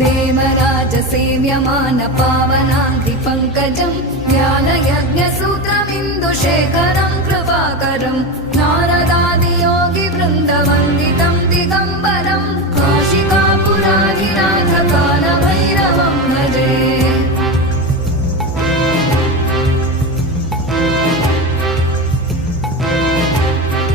देवराजसेव्यमान पावनाङ्घ्रिपङ्कजम् ज्ञानयज्ञसूत्रमिन्दुशेखरम् कृपाकरम् नारदादियोगिवृन्दवन्दितम् दिगम्बरम् काशिकापुराधिनाथकालभैरवम् भजे।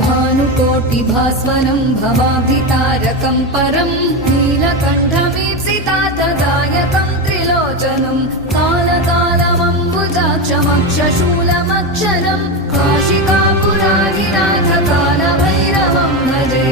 भानुकोटिभास्वरम् भवाब्धितारकम् परम् नीलकण्ठमीप्सितार्थदायकम् त्रिलोचनम् कालकालमम्बुजाक्षमक्षशूलमक्षरम् काशिकापुराधिनाथकालभैरवम् भजे।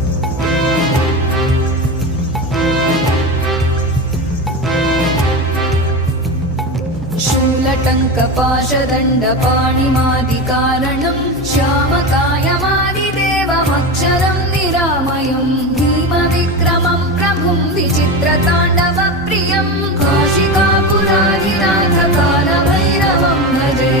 शूलटङ्कपाशदण्डपाणिमादिकारणम् श्यामकायमादिदेवमक्षरम् निरामयम् भीमविक्रमम् प्रभुम् विचित्रताण्डवप्रियम् काशिकापुराधिनाथकालभैरवम् भजे।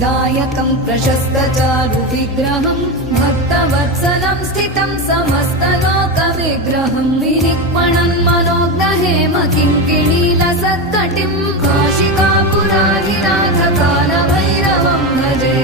दायकम् प्रशस्तचारुविग्रहम् भक्तवत्सलम् स्थितम् समस्तलोकविग्रहम् विनिक्मणन् मनोज्ञहेम किङ्किणीलसत्कटिम् काशिकापुराधिनाथकालभैरवम् भजे।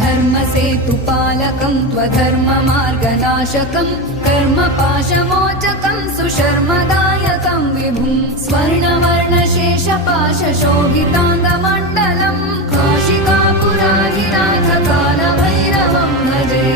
धर्मसेतुपालकम् त्वधर्ममार्गनाशकम् कर्मपाशमोचकम् सुशर्मदायकम् विभुम् स्वर्णवर्णशेषपाशशोभिताङ्गमण्डलम् काशिकापुराधिनाथकालभैरवम् भजे।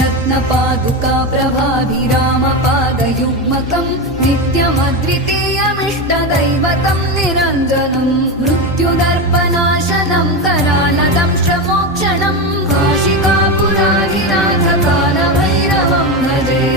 रत्नपादुका प्रभाभिरामपादयुग्मकम् नित्यमद्वितीयमिष्टदैवतम् निरञ्जनम् मृत्युदर्पनाशनम् करालदंश्रमोक्षणम् काशिकापुराधिनाथकालभैरवम् भजे।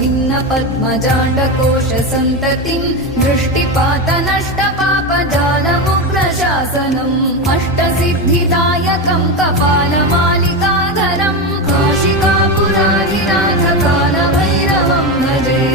भिन्न पद्मजाण्डकोशसन्ततिम् दृष्टिपातनष्टपापजालमुग्रशासनम् अष्टसिद्धिदायकम् कपालमालिकाधरम् काशिकापुराधिनाथकालभैरवम् भजे।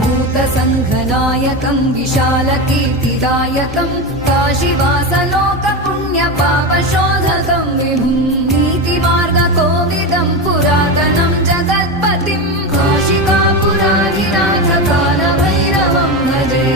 भूतसङ्घनायकम् विशालकीर्तिदायकम् काशीवासलोकपुण्यपापशोधकम् विभुम् नीतिमार्गकोविदम् पुरातनम् जगत्पतिम् काशिकापुराधिनाथकालभैरवम् भजे।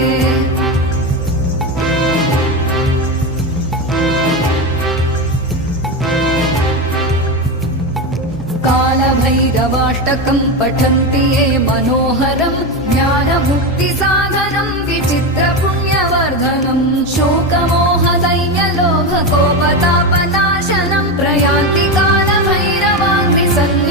कालभैरवाष्टकम् पठन्ति ये मनोहरम् ज्ञानमुक्तिसाधनम्